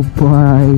भाई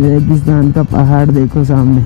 रेगिस्तान का पहाड़ देखो सामने।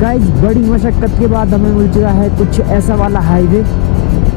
गाइस बड़ी मशक्कत के बाद हमें मिल चुका है कुछ ऐसा वाला हाईवे।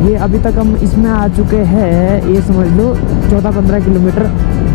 ये अभी तक हम इसमें आ चुके हैं, ये समझ लो 14-15 किलोमीटर।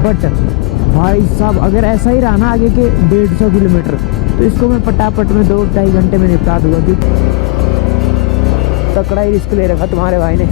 बट भाई साहब अगर ऐसा ही रहा ना आगे के 150 किलोमीटर तो इसको मैं पटापट में 2-2.5 घंटे में निपटा दूंगा। क्योंकि तकड़ा ही रिस्क ले रखा तुम्हारे भाई ने।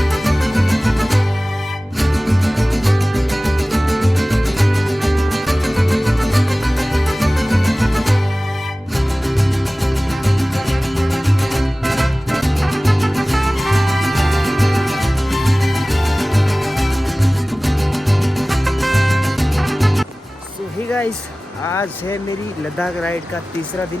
गाइस आज है मेरी लद्दाख राइड का तीसरा दिन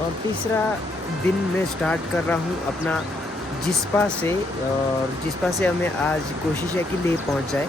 और तीसरा दिन मैं स्टार्ट कर रहा हूँ अपना जिस्पा से। और जिस्पा से हमें आज कोशिश है कि लेह पहुँच जाए।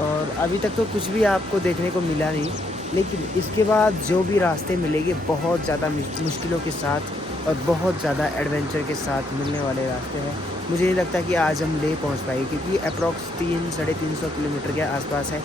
और अभी तक तो कुछ भी आपको देखने को मिला नहीं, लेकिन इसके बाद जो भी रास्ते मिलेंगे बहुत ज़्यादा मुश्किलों के साथ और बहुत ज़्यादा एडवेंचर के साथ मिलने वाले रास्ते हैं। मुझे नहीं लगता कि आज हम लेह पहुंच पाएंगे क्योंकि अप्रॉक्स 300-350 किलोमीटर के आसपास है।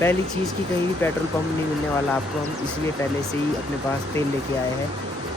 पहली चीज़ कि कहीं भी पेट्रोल पंप नहीं मिलने वाला आपको, हम इसलिए पहले से ही अपने पास तेल लेके आए हैं।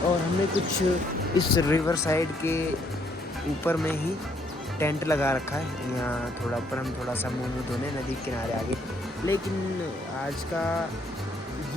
और हमने कुछ इस रिवर साइड के ऊपर में ही टेंट लगा रखा है। यहाँ थोड़ा ऊपर हम थोड़ा सा मुँह धोने नदी के किनारे आगे। लेकिन आज का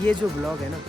ये जो ब्लॉग है ना,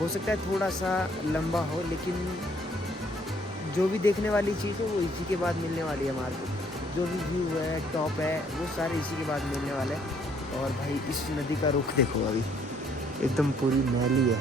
हो सकता है थोड़ा सा लंबा हो, लेकिन जो भी देखने वाली चीज़ है वो इसी के बाद मिलने वाली है हमारे को। जो भी व्यू है, टॉप है, वो सारे इसी के बाद मिलने वाले हैं। और भाई इस नदी का रुख देखो, अभी एकदम पूरी मैली है।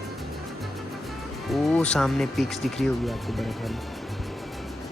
वो सामने पिक्स दिख रही होगी आपको बर्फ वाली,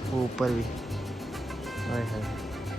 वो ऊपर भी हाय हाय।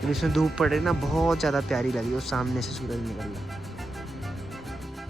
तो इसमें धूप पड़ रही ना, बहुत ज़्यादा प्यारी लगी। वो सामने से सूरज निकल रहा।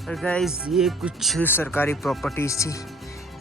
और गाइस ये कुछ सरकारी प्रॉपर्टीज़ थी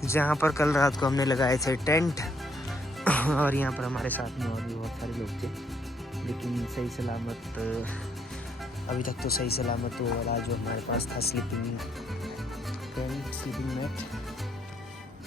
जहाँ पर कल रात को हमने लगाए थे टेंट। और यहाँ पर हमारे साथ में और भी बहुत सारे लोग थे, लेकिन सही सलामत अभी तक तो सही सलामत वो वाला जो हमारे पास था स्लीपिंग टेंट, स्लीपिंग मैट,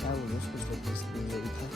क्या बोलो कुछ स्लीपिंग वही था,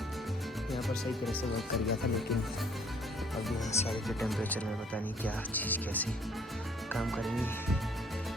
यहाँ पर सही तरह से वर्क कर गया था। लेकिन अब यहाँ सारे के टेम्परेचर में पता नहीं क्या चीज़ कैसे काम करेंगी।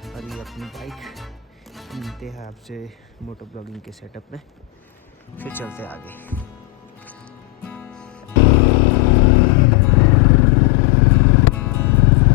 और ये अपनी बाइक मिलते हैं आपसे मोटो ब्लॉगिंग के सेटअप में, फिर चलते आगे।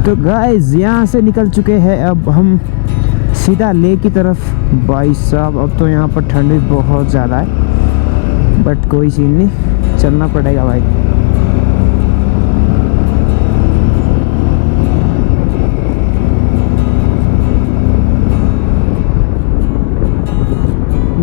तो गाइस यहाँ से निकल चुके हैं अब हम सीधा लेह की तरफ। भाई साहब अब तो यहाँ पर ठंड भी बहुत ज़्यादा है, बट कोई सीन नहीं, चलना पड़ेगा भाई।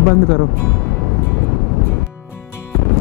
बंद करो।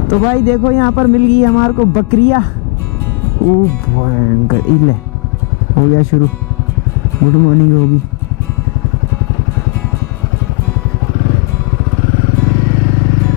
तो भाई देखो यहाँ पर मिल गई हमारे को बकरिया। ओ भयंकर, इले हो गया शुरू, गुड मॉर्निंग होगी।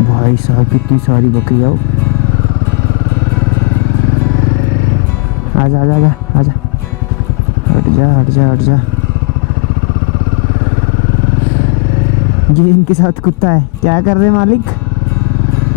भाई साहब कितनी सारी बकरियाँ हो। आजा आजा आजा आजा, हट जा हट जा हट जा। ये इनके साथ कुत्ता है। क्या कर रहे मालिक,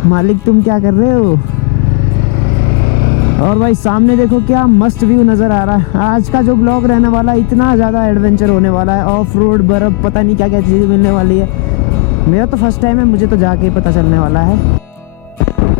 मालिक तुम क्या कर रहे हो। और भाई सामने देखो क्या मस्त व्यू नज़र आ रहा है। आज का जो ब्लॉग रहने वाला है इतना ज़्यादा एडवेंचर होने वाला है, ऑफ रोड, बर्फ़, पता नहीं क्या क्या चीज़ें मिलने वाली है। मेरा तो फर्स्ट टाइम है, मुझे तो जाके ही पता चलने वाला है।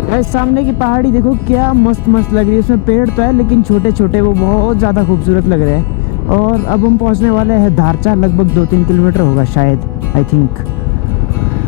भाई सामने की पहाड़ी देखो क्या मस्त मस्त लग रही है। उसमें पेड़ तो है लेकिन छोटे छोटे, वो बहुत ज़्यादा खूबसूरत लग रहे हैं। और अब हम पहुँचने वाले हैं धारचा, लगभग 2-3 किलोमीटर होगा शायद, आई थिंक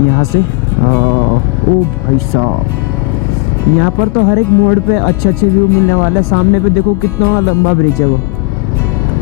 यहाँ से। ओ भाई साहब यहाँ पर तो हर एक मोड़ पे अच्छे अच्छे व्यू मिलने वाले हैं। सामने पे देखो कितना लंबा ब्रिज है वो।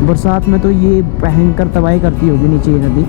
बरसात में तो ये भयंकर तबाही करती होगी नीचे ये नदी,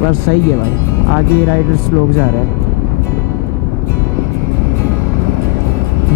पर सही है भाई। आगे राइडर्स लोग जा रहे हैं।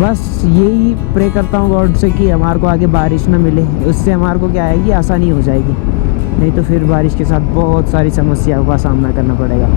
बस यही प्रे करता हूँ गॉड से कि हमारे को आगे बारिश ना मिले, उससे हमारे को क्या आएगी, आसानी हो जाएगी। नहीं तो फिर बारिश के साथ बहुत सारी समस्याओं का सामना करना पड़ेगा।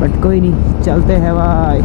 बट कोई नहीं, चलते हैं भाई।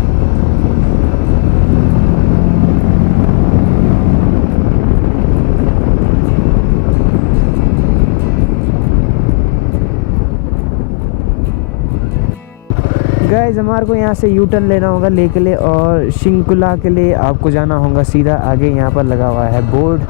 गाइस हमारे को यहाँ से यू टर्न लेना होगा ले के लिए, और शिंकुला के लिए आपको जाना होगा सीधा आगे। यहाँ पर लगा हुआ है बोर्ड,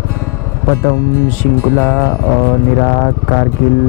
पतम, शिंकुला और निरा, कारगिल।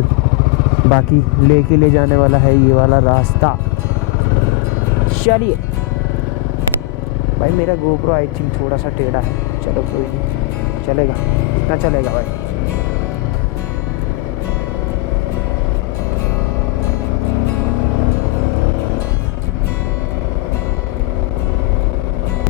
बाकी ले के ले जाने वाला है ये वाला रास्ता। चलिए भाई, मेरा गोप्रो आई थिंक थोड़ा सा टेढ़ा है, चलो कोई नहीं, चलेगा, इतना चलेगा भाई।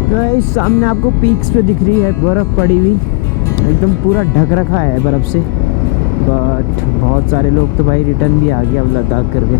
गाइस सामने आपको पीक्स पे दिख रही है बर्फ़ पड़ी हुई, एकदम पूरा ढक रखा है बर्फ़ से। बट बहुत सारे लोग तो भाई रिटर्न भी आ गया अब लद्दाख करके।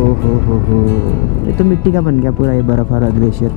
ओहो हो, ये तो मिट्टी का बन गया पूरा ये बर्फ़ वाला ग्लेशियर।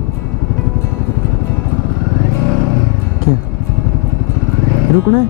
क्या रुकना है?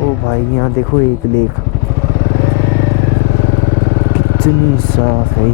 ओ भाई यहाँ देखो एक लेक, कितनी साफ है।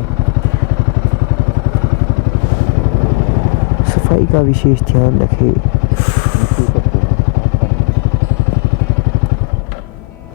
सफाई का विशेष ध्यान रखें।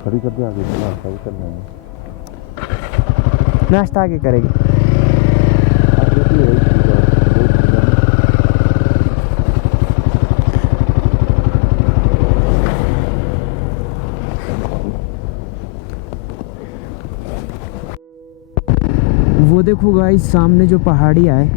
खड़ी कर दे आगे, चला सही करना है। नाश्ता आगे करेगी। वो देखो गाइस सामने जो पहाड़ियाँ है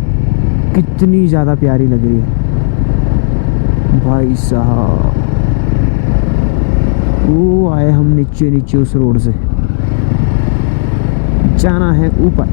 कितनी ज़्यादा प्यारी लग रही है भाई साहब। वो आए हम नीचे नीचे उस रोड से, जाना है ऊपर।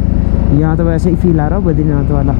यहाँ तो वैसे ही फील आ रहा है बद्रीनाथ वाला।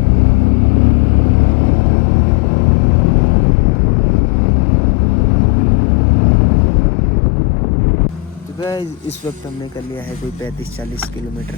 तो गाइस इस वक्त हमने कर लिया है कोई 35-40 किलोमीटर।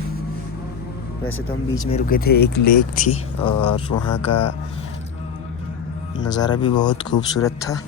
वैसे तो हम बीच में रुके थे, एक लेक थी और वहाँ का नज़ारा भी बहुत खूबसूरत था।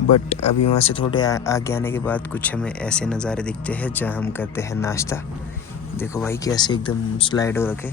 बट अभी वहाँ से थोड़े आगे आने के बाद कुछ हमें ऐसे नज़ारे दिखते हैं जहाँ हम करते हैं नाश्ता। देखो भाई कैसे एकदम स्लाइड हो रखे।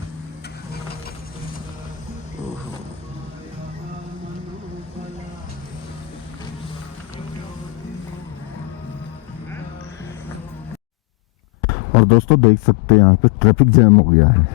और दोस्तों देख सकते हैं यहाँ पे ट्रैफिक जैम हो गया है,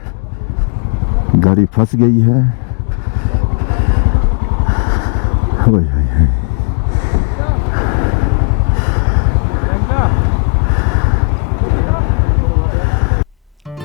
गाड़ी फंस गई है। ओए ओए ओए।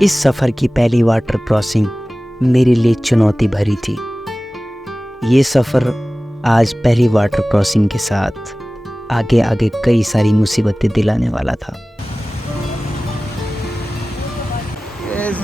इस सफ़र की पहली वाटर क्रॉसिंग मेरे लिए चुनौती भरी थी। ये सफ़र आज पहली वाटर क्रॉसिंग के साथ आगे आगे कई सारी मुसीबतें दिलाने वाला था।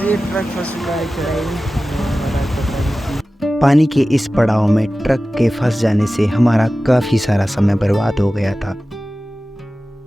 ये ट्रक फंस चुका है। पानी के इस पड़ाव में ट्रक के फंस जाने से हमारा काफ़ी सारा समय बर्बाद हो गया था।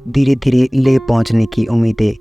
धीरे धीरे ले पहुंचने की उम्मीदें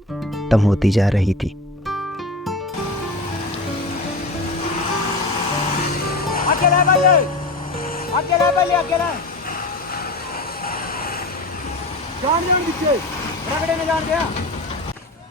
कम होती जा रही थी।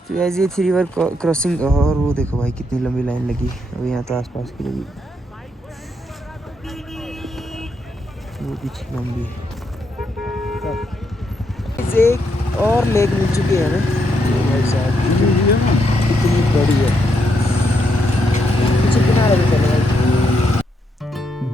तो ऐसे ये 3 रिवर क्रॉसिंग, और वो देखो भाई कितनी लंबी लाइन लगी। अब यहाँ तो आसपास की लगी, वो पीछे लंबी है। एक और लेक मिल चुकी है हमें भाई साहब, कितनी बड़ी है। पीछे किनारे भी चले भाई।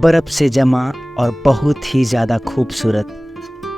बर्फ से जमा और बहुत ही ज़्यादा खूबसूरत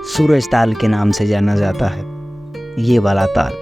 सूरज ताल के नाम से जाना जाता है ये वाला ताल।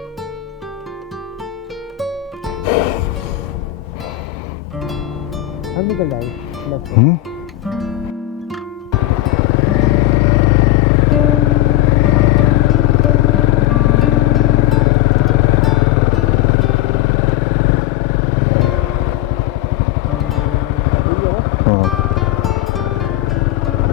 हम निकल जाएंगे।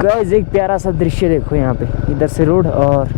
गाइस एक प्यारा सा दृश्य देखो यहाँ पे, इधर से रोड और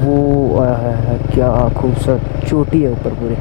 वो है क्या खूबसूरत चोटी है ऊपर पूरे,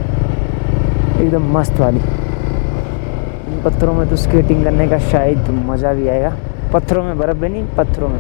एकदम मस्त वाली। इन पत्थरों में तो स्केटिंग करने का शायद मज़ा भी आएगा। पत्थरों में, बर्फ़ भी नहीं, पत्थरों में।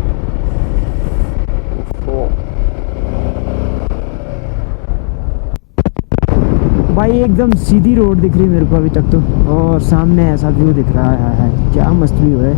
भाई एकदम सीधी रोड दिख रही है मेरे को अभी तक तो, और सामने ऐसा व्यू दिख रहा है, क्या मस्त व्यू है।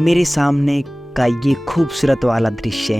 मेरे सामने का ये खूबसूरत वाला दृश्य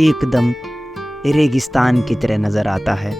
एकदम रेगिस्तान की तरह नज़र आता है।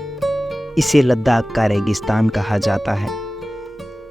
इसे लद्दाख का रेगिस्तान कहा जाता है,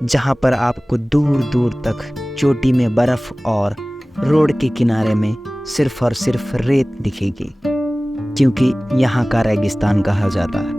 जहाँ पर आपको दूर दूर तक चोटी में बर्फ़ और रोड के किनारे में सिर्फ और सिर्फ रेत दिखेगी, क्योंकि यहाँ का रेगिस्तान कहा जाता है।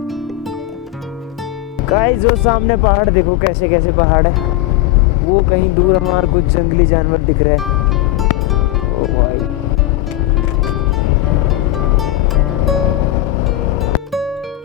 गाइस जो सामने पहाड़ देखो कैसे कैसे पहाड़ है, वो कहीं दूर हमारे कुछ जंगली जानवर दिख रहे हैं। ओ भाई,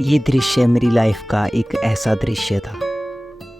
ये दृश्य मेरी लाइफ का एक ऐसा दृश्य था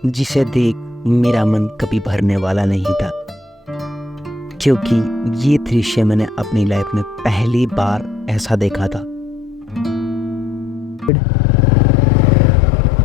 जिसे देख मेरा मन कभी भरने वाला नहीं था, क्योंकि ये दृश्य मैंने अपनी लाइफ में पहली बार ऐसा देखा था।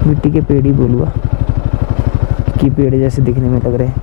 मिट्टी के पेड़ ही बोलूँगा कि पेड़ जैसे दिखने में लग रहे हैं।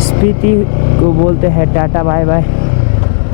स्पीति को बोलते हैं टाटा बाय बाय।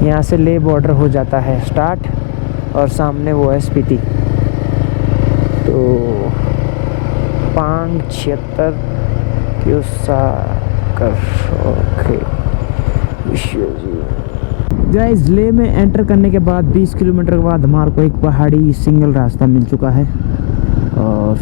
यहाँ से ले बॉर्डर हो जाता है स्टार्ट, और सामने वो है स्पीति। तो 576 गाइस, ले में एंटर करने के बाद 20 किलोमीटर के बाद हमारे को एक पहाड़ी सिंगल रास्ता मिल चुका है, और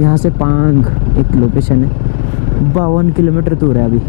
यहाँ से पांग एक लोकेशन है, 52 किलोमीटर दूर है अभी।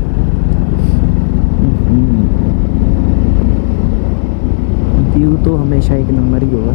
व्यू तो हमेशा एक नंबर ही होगा।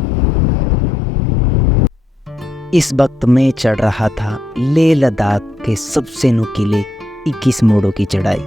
इस वक्त मैं चढ़ रहा था लेह लद्दाख के सबसे नुकीले 21 मोड़ों की चढ़ाई।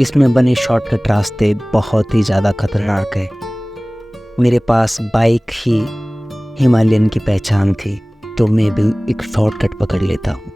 इसमें बने शॉर्टकट रास्ते बहुत ही ज़्यादा खतरनाक है। मेरे पास बाइक ही हिमालयन की पहचान थी, तो मैं भी एक शॉर्टकट पकड़ लेता हूँ।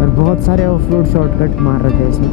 और बहुत सारे ऑफ रोड शॉर्टकट मार रखे हैं इसमें।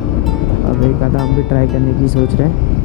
अब एक आधा हम भी ट्राई करने की सोच रहे हैं।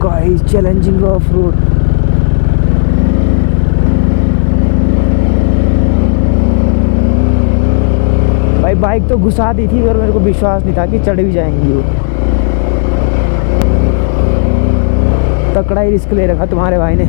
Guys, challenging of road. भाई बाइक तो घुसा दी थी और मेरे को विश्वास नहीं था कि चढ़ भी जाएंगी वो। तकड़ा ही रिस्क ले रखा तुम्हारे भाई ने।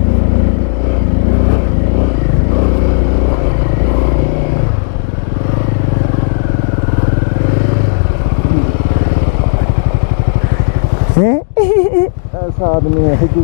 ऐसा आदमी है कि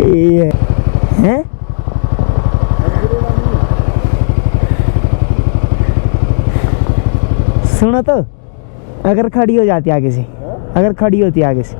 ये है। सुनो तो, अगर खड़ी हो जाती आगे से, अगर खड़ी होती आगे से,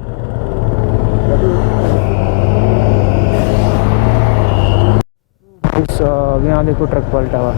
सब यहाँ देखो ट्रक पलटा हुआ।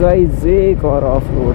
गाइस, एक और ऑफ रोड।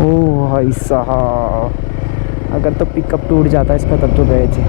ओ भाई साहब, अगर तो पिकअप टूट जाता इसका तब तो गए थे।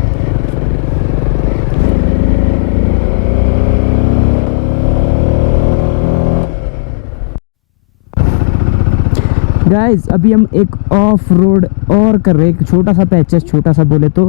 गाइस, अभी हम एक ऑफ रोड और कर रहे हैं, एक छोटा सा पैचेस, छोटा सा बोले तो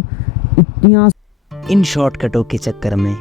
इतना। इन शॉर्टकटों के चक्कर में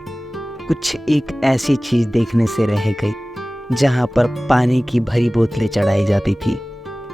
कुछ एक ऐसी चीज़ देखने से रह गई जहाँ पर पानी की भरी बोतलें चढ़ाई जाती थी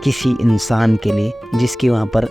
किसी इंसान के लिए जिसकी वहाँ पर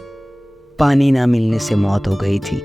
पानी ना मिलने से मौत हो गई थी।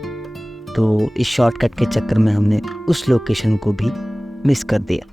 तो इस शॉर्टकट के चक्कर में हमने उस लोकेशन को भी मिस कर दिया।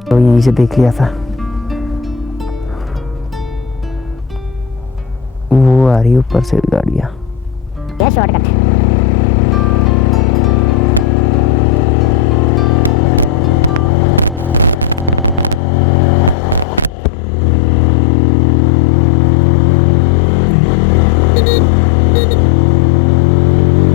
तो यहीं से देख लिया था, वो आ रही ऊपर से गाड़ियाँ। ये शॉर्टकट है।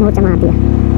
बहुत चमा आती है।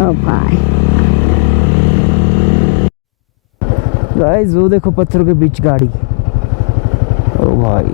ओ भाई गाइस वो देखो पत्थरों के बीच गाड़ी। ओ भाई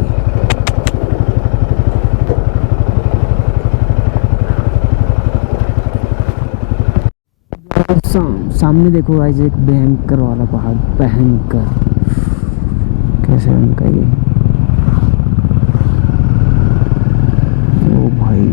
सामने देखो गाइस एक भयंकर वाला पहाड़, भयंकर कैसे उनका ये। ओ भाई,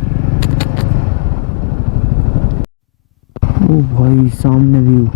ओ भाई सामने व्यू।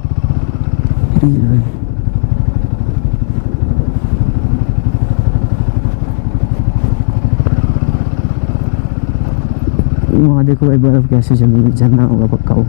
वहाँ देखो भाई बर्फ कैसे जमी हुई, झरना होगा पक्का वो।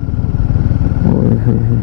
ओए होए होए,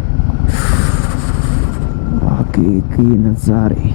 वाकई के नज़ारे।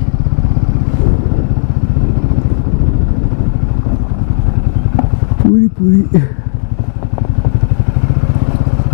पूरी पूरी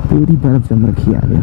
पूरी बर्फ जम रखी है आगे।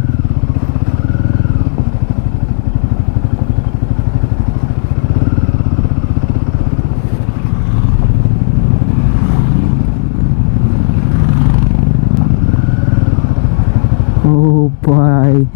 ओ भाई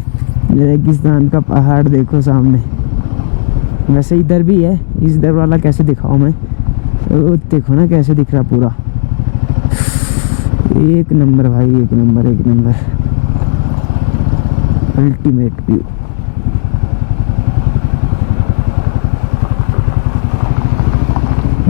रेगिस्तान का पहाड़ देखो सामने। वैसे इधर भी है, इधर वाला कैसे दिखाऊं मैं। ओ देखो ना कैसे दिख रहा पूरा। एक नंबर भाई, एक नंबर, एक नंबर, अल्टीमेट व्यू।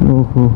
ओ हो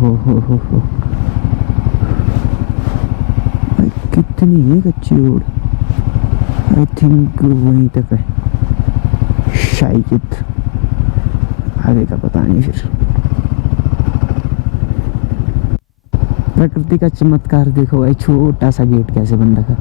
भाई, कितनी है कच्ची रोड। आई थिंक वहीं तक है शायद, आगे का पता नहीं। फिर प्रकृति का चमत्कार देखो भाई, छोटा सा गेट कैसे बन रखा।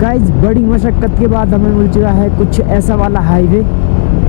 गाइस बड़ी मशक्कत के बाद हमें मिल चुका है कुछ ऐसा वाला हाईवे।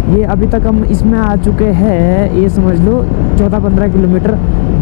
ये अभी तक हम इसमें आ चुके हैं, ये समझ लो 14-15 किलोमीटर।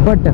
बट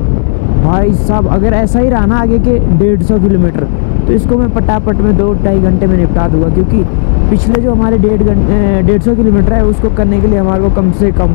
भाई साहब अगर ऐसा ही रहा ना आगे के 150 किलोमीटर, तो इसको मैं पटापट में 2-2.5 घंटे में निपटा दूंगा। क्योंकि पिछले जो हमारे 150 किलोमीटर है उसको करने के लिए हमारे को कम से कम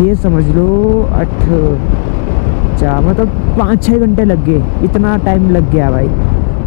ये समझ लो मतलब 5-6 घंटे लग गए। इतना टाइम लग गया भाई,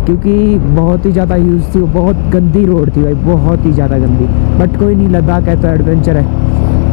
क्योंकि बहुत ही ज़्यादा यूज़ थी, बहुत गंदी रोड थी भाई, बहुत ही ज़्यादा गंदी। बट कोई नहीं, लद्दाख है तो एडवेंचर है।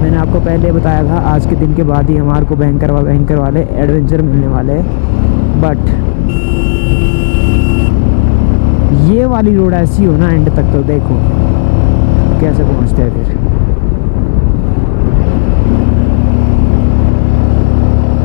मैंने आपको पहले बताया था आज के दिन के बाद ही हमारे को भयंकर वाले एडवेंचर मिलने वाले हैं। बट ये वाली रोड ऐसी हो ना एंड तक, तो देखो कैसे पहुंचते हैं फिर।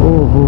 ओहो,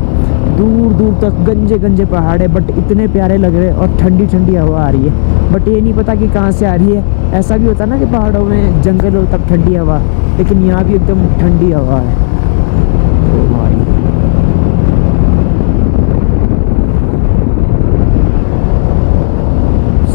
दूर दूर तक गंजे गंजे पहाड़ है, बट इतने प्यारे लग रहे हैं और ठंडी ठंडी हवा आ रही है। बट ये नहीं पता कि कहाँ से आ रही है। ऐसा भी होता ना कि पहाड़ों में जंगल हो तब ठंडी हवा, लेकिन यहाँ भी एकदम ठंडी हवा है। ओ भाई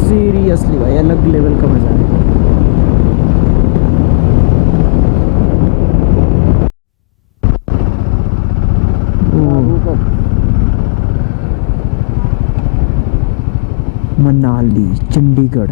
सीरियसली भाई अलग लेवल का मजा है। मनाली, चंडीगढ़।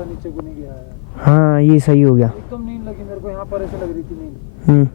नीचे को नहीं गया है। हाँ ये सही हो गया। एकदम नींद लगी मेरे को, यहाँ पर ऐसे लग रही थी नींद।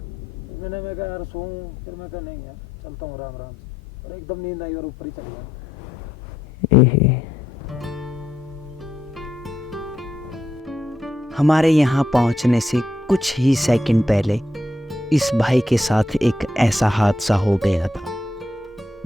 मैंने मैं कहा यार सोऊं, फिर मैं कहा नहीं यार चलता हूँ आराम आराम से, और एकदम नींद आई और ऊपर ही चल गया। हमारे यहाँ पहुँचने से कुछ ही सेकंड पहले इस भाई के साथ एक ऐसा हादसा हो गया था।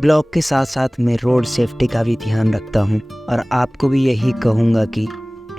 ब्लॉग के साथ साथ मैं रोड सेफ्टी का भी ध्यान रखता हूँ और आपको भी यही कहूँगा कि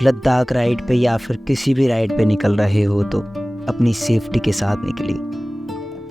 लद्दाख राइड पे या फिर किसी भी राइड पे निकल रहे हो तो अपनी सेफ्टी के साथ निकलिए।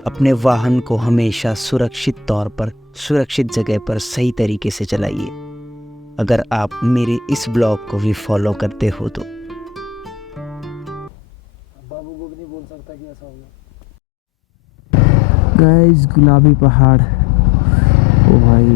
अपने वाहन को हमेशा सुरक्षित तौर पर सुरक्षित जगह पर सही तरीके से चलाइए, अगर आप मेरे इस ब्लॉग को भी फॉलो करते हो तो। बाबू को भी नहीं बोल सकता कि ऐसा हो गया। गाइस गुलाबी पहाड़, ओ भाई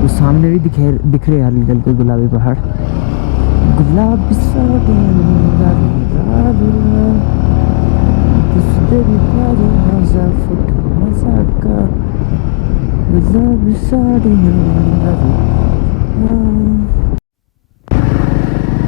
वो सामने भी दिख रहे हैं हल्के हल्के गुलाबी पहाड़। गुलाबी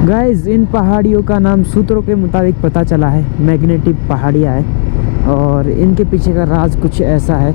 गाइस इन पहाड़ियों का नाम सूत्रों के मुताबिक पता चला है मैग्नेटिक पहाड़ियाँ है, और इनके पीछे का राज कुछ ऐसा है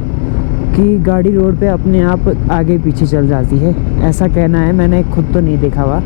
कि गाड़ी रोड पे अपने आप आगे पीछे चल जाती है, ऐसा कहना है। मैंने खुद तो नहीं देखा हुआ,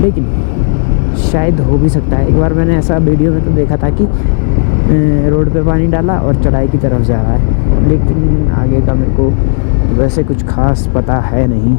लेकिन शायद हो भी सकता है। एक बार मैंने ऐसा वीडियो में तो देखा था कि रोड पे पानी डाला और चढ़ाई की तरफ जा रहा है, लेकिन आगे का मेरे को वैसे कुछ खास पता है नहीं।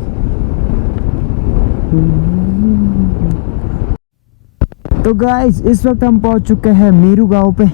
तो गाइस इस वक्त हम पहुंच चुके हैं मेरू गांव पे।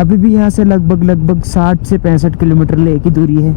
अभी भी यहाँ से लगभग 60 से 65 किलोमीटर ले की दूरी है,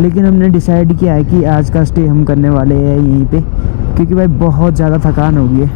लेकिन हमने डिसाइड किया है कि आज का स्टे हम करने वाले हैं यहीं पे, क्योंककि भाई बहुत ज़्यादा थकान हो गई है।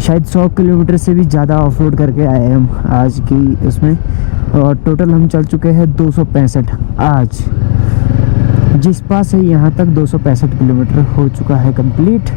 शायद 100 किलोमीटर से भी ज़्यादा ऑफ रोड करके आए हम आज की उसमें, और टोटल हम चल चुके हैं 265 आज। जिस्पा से यहाँ तक 265 किलोमीटर हो चुका है कंप्लीट।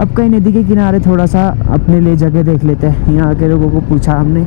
अब कहीं नदी के किनारे थोड़ा सा अपने लिए जगह देख लेते हैं। यहाँ के लोगों को पूछा हमने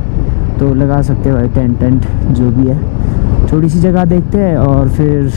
तो लगा सकते हैं भाई टेंट जो भी है, थोड़ी सी जगह देखते हैं और फिर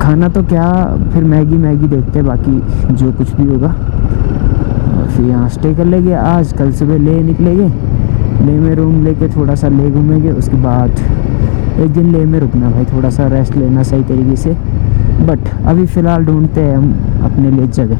खाना तो क्या, फिर मैगी देखते हैं, बाकी जो कुछ भी होगा। और फिर यहाँ स्टे कर लेंगे आज। कल सुबह ले निकलेंगे, ले में रूम लेके थोड़ा सा ले घूमेंगे, उसके बाद एक दिन ले में रुकना भाई, थोड़ा सा रेस्ट लेना सही तरीके से। बट अभी फ़िलहाल ढूंढते हैं हम अपने लिए जगह।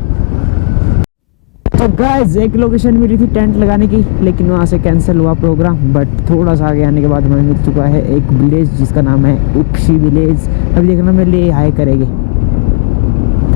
तो गाइस एक लोकेशन मिली थी टेंट लगाने की, लेकिन वहाँ से कैंसिल हुआ प्रोग्राम। बट थोड़ा सा आगे आने के बाद हमें मिल चुका है एक विलेज जिसका नाम है उपशी विलेज। अभी देखना मैं ले हाई करेंगे।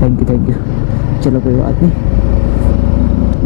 Thank you. चलो कोई बात नहीं।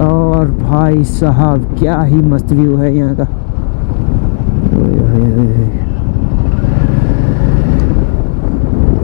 और भाई साहब क्या ही मस्त व्यू है यहाँ का।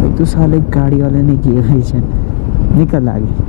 एक तो साले गाड़ी वाले ने किए हुए निकल आगे।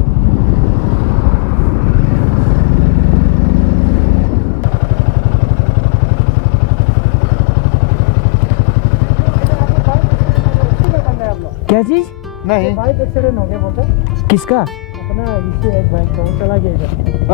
क्या चीज? नहीं बाइक एक्सीडेंट हो गया बोलते। किसका? अपना इससे एक बाइक का चला गया।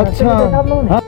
अच्छा।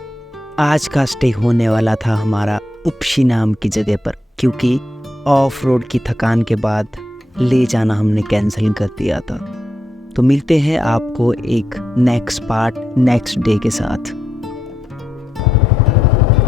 आज का स्टे होने वाला था हमारा उपशी नाम की जगह पर, क्योंकि ऑफ रोड की थकान के बाद ले जाना हमने कैंसिल कर दिया था। तो मिलते हैं आपको एक नेक्स्ट पार्ट नेक्स्ट डे के साथ।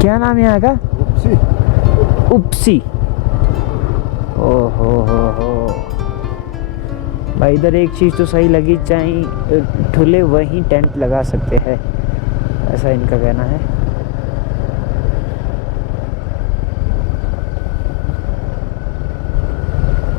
क्या नाम है यहाँ का? उपसी। ओहो हो भाई, इधर एक चीज़ तो सही लगी, चाहे ठुले वहीं टेंट लगा सकते हैं, ऐसा इनका कहना है।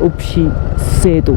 उपशी सेतु,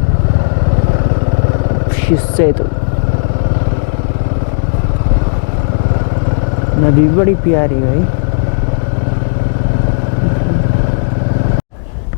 नदी बड़ी प्यारी है भाई।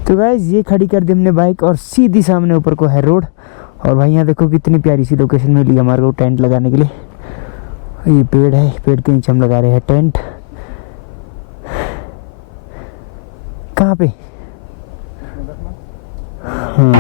तो गाइस ये खड़ी कर दी हमने बाइक, और सीधी सामने ऊपर को है रोड। और भाई यहाँ देखो कितनी प्यारी सी लोकेशन मिली हमारे को टेंट लगाने के लिए। ये पेड़ है, पेड़ के नीचे हम लगा रहे हैं टेंट। कहाँ पे? हाँ,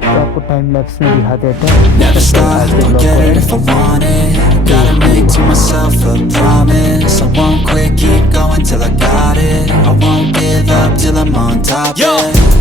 तो आपको टाइम लैप्स में दिखाते हैं। Never stop, I'll get it if I want it. Gotta make to myself a promise. I won't quit, keep going till I got it. I won't give up till I'm on top. Yo,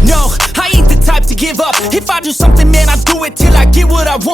no, I ain't the type to give up. If I do something, man, I do it till I get what I want.